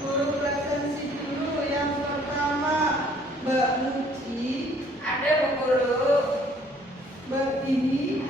Guru presensi dulu yang pertama Mbak Muci. Ada Bu Guru. Mbak Dini.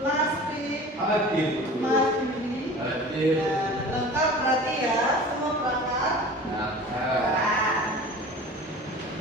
Mas Pi. Hadir. Mas Dini. Hadir. Nah, lengkap berarti ya semua perangkat.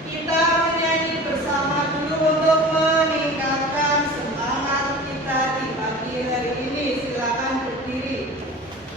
Kita menyanyi bersama dulu untuk meningkatkan semangat kita di pagi hari ini. Silakan berdiri.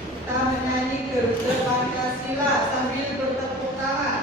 Kita menyanyi Garuda Pancasila sambil bertepuk tangan.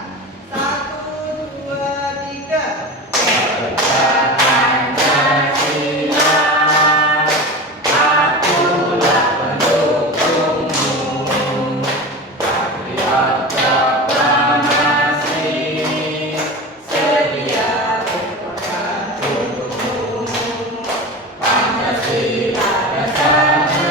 1, 2, 3.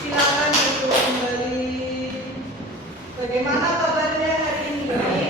Silakan duduk kembali. Bagaimana kabarnya hari ini?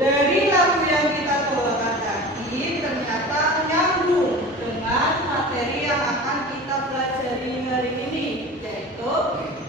Dari lagu yang kita bawakan tadi ternyata nyambung dengan materi yang akan kita pelajari hari ini, yaitu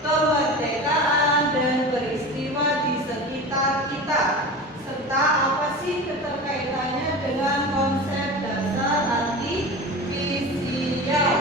kemerdekaan dan peristiwa di sekitar kita, serta apa sih keterkaitannya dengan konsep dasar artifisial.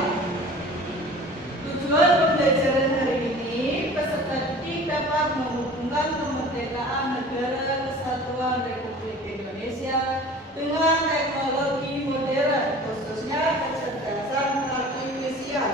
Tujuan pembelajaran hari ini, peserta didik dapat menghubungkan kemerdekaan negara kesatuan Republik Indonesia dengan teknologi modern, khususnya kecerdasan artifisial.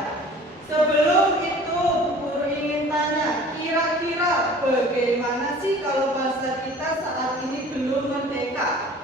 Sebelum itu, Bu Guru ingin tanya, kira-kira bagaimana sih kalau bangsa kita saat ini belum merdeka?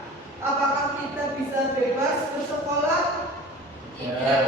Apakah kita bisa bebas bersekolah? Tidak.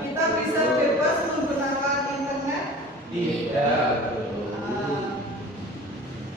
Kita bisa bebas menggunakan internet? Tidak. Nah,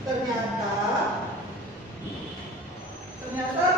ternyata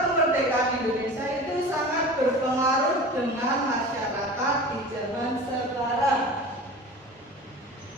kemerdekaan Indonesia itu sangat berpengaruh dengan masyarakat di zaman sekarang.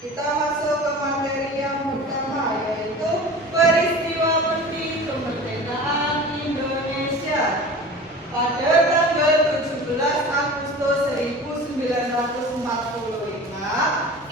Kita masuk ke materi yang pertama, yaitu peristiwa penting kemerdekaan Indonesia. Pada tanggal 17 Agustus 1945,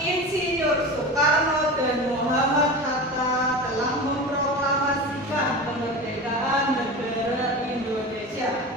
Insinyur Soekarno dan Muhammad Hatta telah memproklamasikan kemerdekaan negara Indonesia.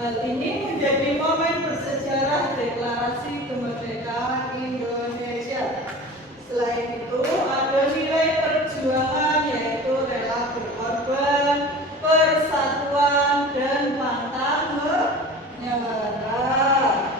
Hal ini menjadi momen bersejarah deklarasi kemerdekaan Indonesia. Selain itu, ada nilai perjuangan yaitu rela berkorban, persatuan, dan pantang menyerah.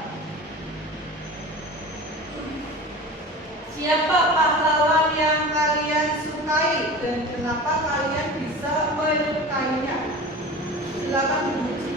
Siapa pahlawan yang kalian sukai dan kenapa kalian bisa menyukainya? Silakan diuji.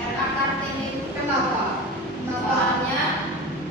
R.A. Kartini. Kenapa? Soalnya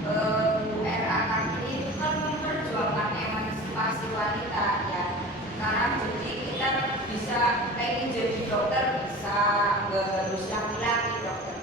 R.A. Kartini itu kan memperjuangkan emansipasi wanita ya. Sekarang jadi kita bisa pengen jadi dokter bisa, nggak harus laki-laki dokter.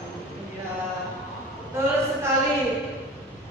Ya, betul sekali.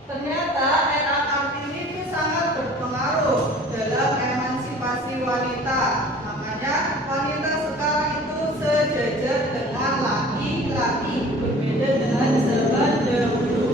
Ternyata R.A. Kartini itu sangat berpengaruh dalam emansipasi wanita. Makanya wanita sekarang itu sejajar dengan laki-laki, berbeda dengan zaman dahulu.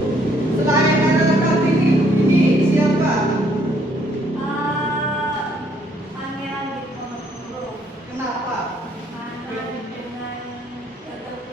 Selain R.A. Kartini, ini siapa? Pangeran Diponegoro. Kenapa? Karena dengan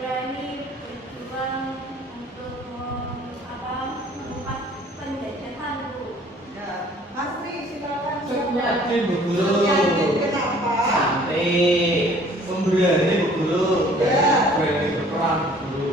berani berjuang untuk mengubah penjajahan dulu. Ya, Mas Tri, silakan. Santai Bu Guru. Kenapa? Santai. Pemberani Bu Guru. Ya. Berani berperang Bu Guru.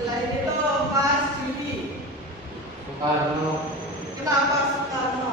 Selain itu, Mas Judi. Soekarno. Kenapa Soekarno?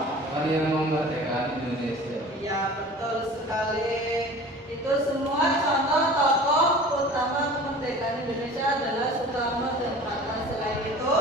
Yang memerdekakan Indonesia. Iya, betul sekali. Itu semua contoh tokoh utama kemerdekaan Indonesia adalah Soekarno dan Hatta. Selain itu,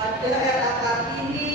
ada R.A. Kartini,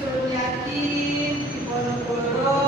Curnyakin, Diponegoro,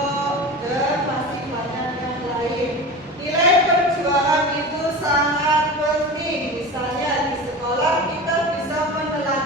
dan masih banyak yang lain. Nilai perjuangan itu sangat penting. Misalnya di sekolah kita bisa meneladani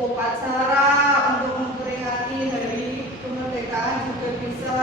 upacara untuk memperingati hari kemerdekaan juga bisa.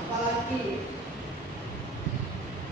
Apalagi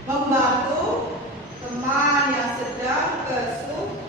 membantu teman yang sedang kesusahan.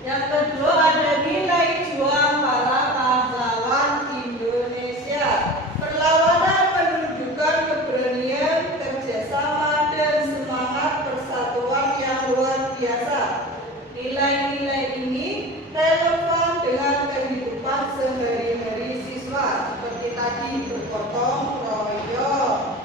Yang kedua ada nilai juang para pahlawan Indonesia. Perlawanan menunjukkan keberanian, kerjasama, dan semangat persatuan yang luar biasa. Nilai-nilai ini relevan dengan kehidupan sehari-hari siswa, seperti tadi bergotong royong.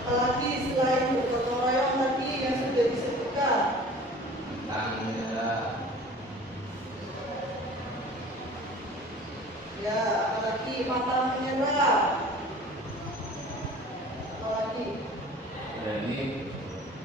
Apalagi selain bergotong royong tadi yang sudah disebutkan. Ya, apalagi pantang menyerah. Apalagi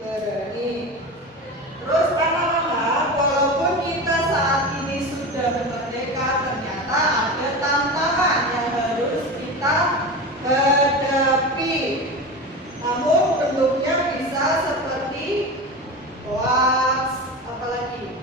Berani. Terus anak-anak, walaupun kita saat ini sudah merdeka, ternyata ada tantangan yang harus kita hadapi. Namun bentuknya bisa seperti hoax, apalagi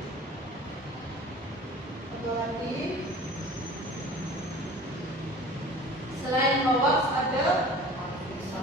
selain hoax ada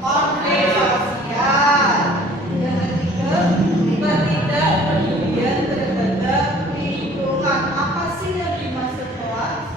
konflik sosial. Yang ketiga, ketidakpedulian terhadap lingkungan. Apa sih yang dimaksud hoax?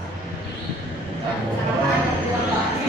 Kita bohong, informasi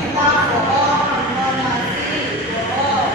bohong.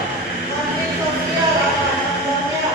Konflik sosial apa contohnya?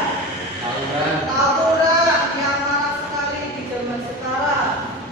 Tawuran yang marak sekali di zaman sekarang.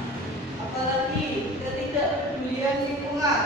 Apalagi ketidakpedulian lingkungan.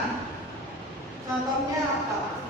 Contohnya apa?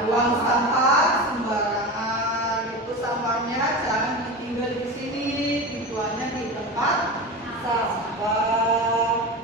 Buang sampah sembarangan. Itu sampahnya jangan ditinggal di sini, dibuangnya di tempat sampah.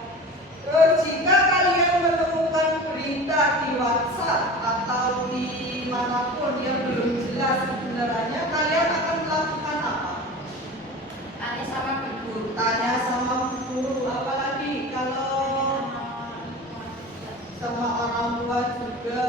Terus jika kalian menemukan berita di WhatsApp atau di manapun yang belum jelas kebenarannya, kalian akan melakukan apa? Tanya sama guru. Tanya sama guru, apalagi kalau sama orang tua juga.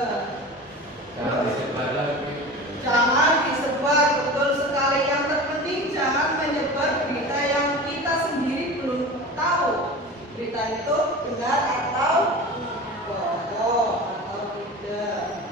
Jangan disebar, betul sekali. Yang terpenting jangan menyebar berita yang kita sendiri belum tahu. Berita itu benar atau bohong atau tidak.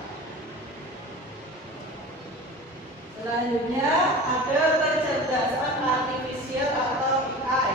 Selanjutnya ada kecerdasan artifisial atau AI.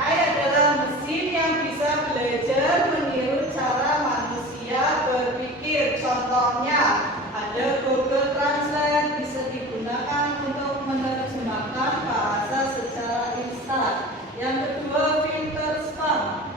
AI adalah mesin yang bisa belajar meniru cara manusia berpikir. Contohnya ada Google Translate, bisa digunakan untuk menerjemahkan bahasa secara instan. Yang kedua, filter spam,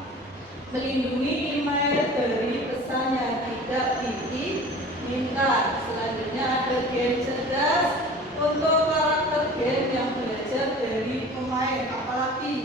melindungi email dari pesan yang tidak diinginkan. Selanjutnya ada game cerdas untuk karakter game yang belajar dari pemain. Apalagi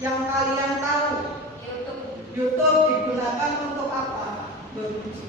yang kalian tahu, YouTube digunakan untuk apa? Beruji.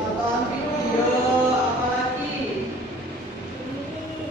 Nonton video, apalagi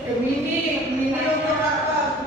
Gemini untuk apa?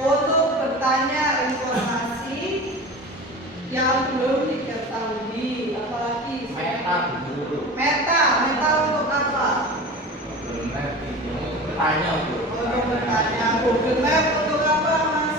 Untuk bertanya informasi yang belum diketahui. Apalagi Meta untuk apa? Untuk bertanya. Google Map untuk apa, Mas?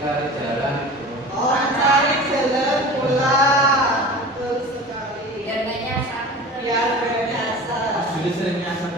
Cari jalan. Cari jalan pulang. Betul sekali. Biar nggak nyasar. Biar bernyasar. Sudah sering nyasar.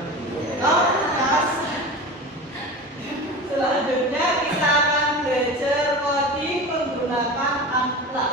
Selanjutnya kita akan belajar coding menggunakan angka.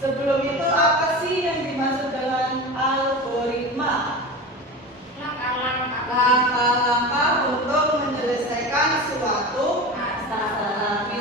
Sebelum itu apa sih yang dimaksud dengan algoritma? Langkah-langkah untuk menyelesaikan suatu masalah.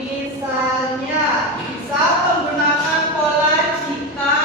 Misalnya bisa menggunakan pola jika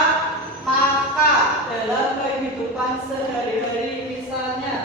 maka dalam kehidupan sehari-hari. Misalnya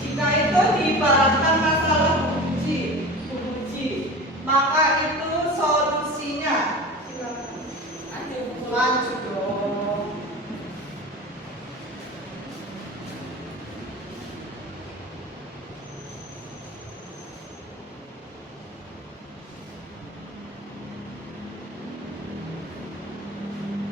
jika itu diibaratkan masalah uji, maka itu solusinya. Silakan. Lanjut dong.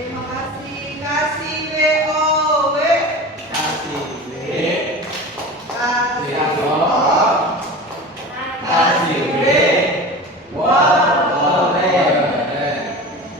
Terima kasih. Kasih WOW. Kasih B. Kasih Kasih O. Kasih B. Boleh.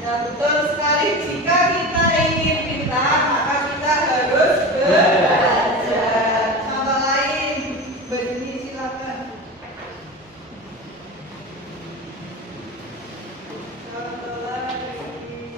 Ya betul sekali. Jika kita ingin pintar, maka kita harus belajar. Contoh lain, begini silakan. Contoh lain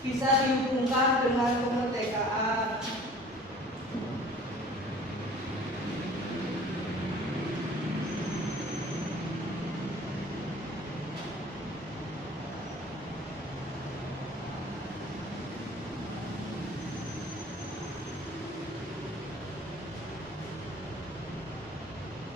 bisa dihubungkan dengan kemerdekaan.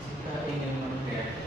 Jika ingin merdeka.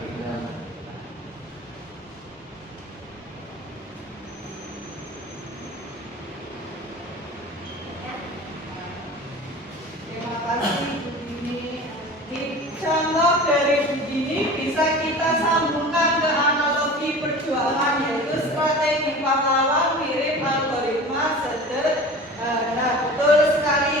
Terima kasih Bu Dini. Di contoh dari Bu Dini bisa kita sambungkan ke analogi perjuangan, yaitu strategi pahlawan mirip algoritma sederhana. Betul sekali.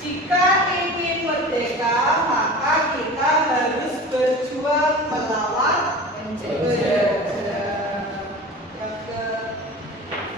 Jika ingin merdeka, maka kita harus berjuang melawan penjajah.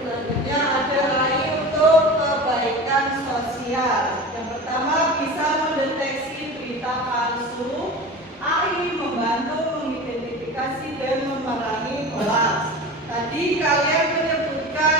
Selanjutnya ada AI untuk kebaikan sosial. Yang pertama, bisa mendeteksi berita palsu. AI membantu mengidentifikasi dan memerangi hoax. Tadi kalian menyebutkan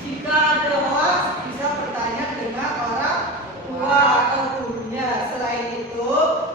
jika ada hoax bisa bertanya dengan orang tua atau gurunya. Selain itu,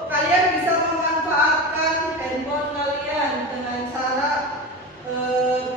kalian bisa memanfaatkan handphone kalian dengan cara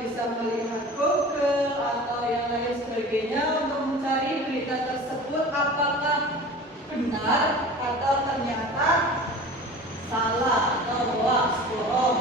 bisa melihat Google atau yang lain sebagainya untuk mencari berita tersebut apakah benar atau ternyata salah atau hoax, bohong.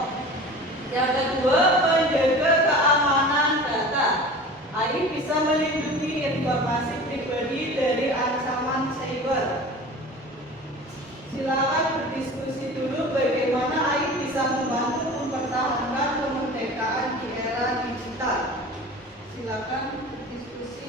Yang kedua, menjaga keamanan data. AI bisa melindungi informasi pribadi dari ancaman cyber. Silakan berdiskusi dulu bagaimana AI bisa membantu mempertahankan kemerdekaan di era digital. Silakan berdiskusi.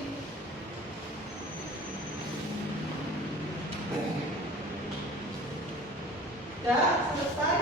Sudah selesai?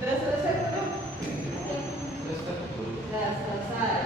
Sudah selesai belum? Sudah selesai.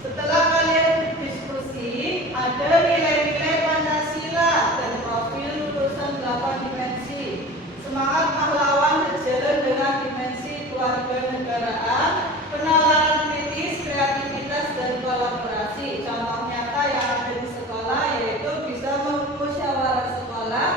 Setelah kalian berdiskusi, ada nilai-nilai Pancasila dan profil lulusan 8 dimensi. Semangat pahlawan berjalan dengan dimensi kewarganegaraan, penalaran kritis, kreativitas, dan kolaborasi. Contoh nyata yang ada di sekolah yaitu bisa memusyawarah sekolah,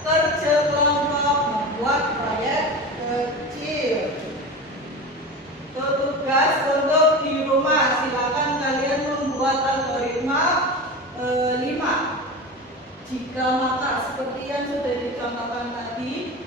kerja kelompok, membuat proyek kecil. Tugas untuk di rumah, silakan kalian membuat algoritma 5. Jika maka seperti yang sudah dicontohkan tadi,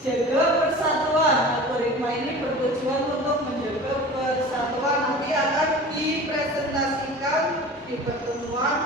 jaga persatuan. Algoritma ini bertujuan untuk menjaga persatuan. Nanti akan dipresentasikan di pertemuan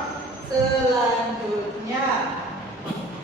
selanjutnya.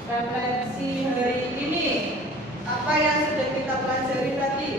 Refleksi hari ini, apa yang sudah kita pelajari tadi?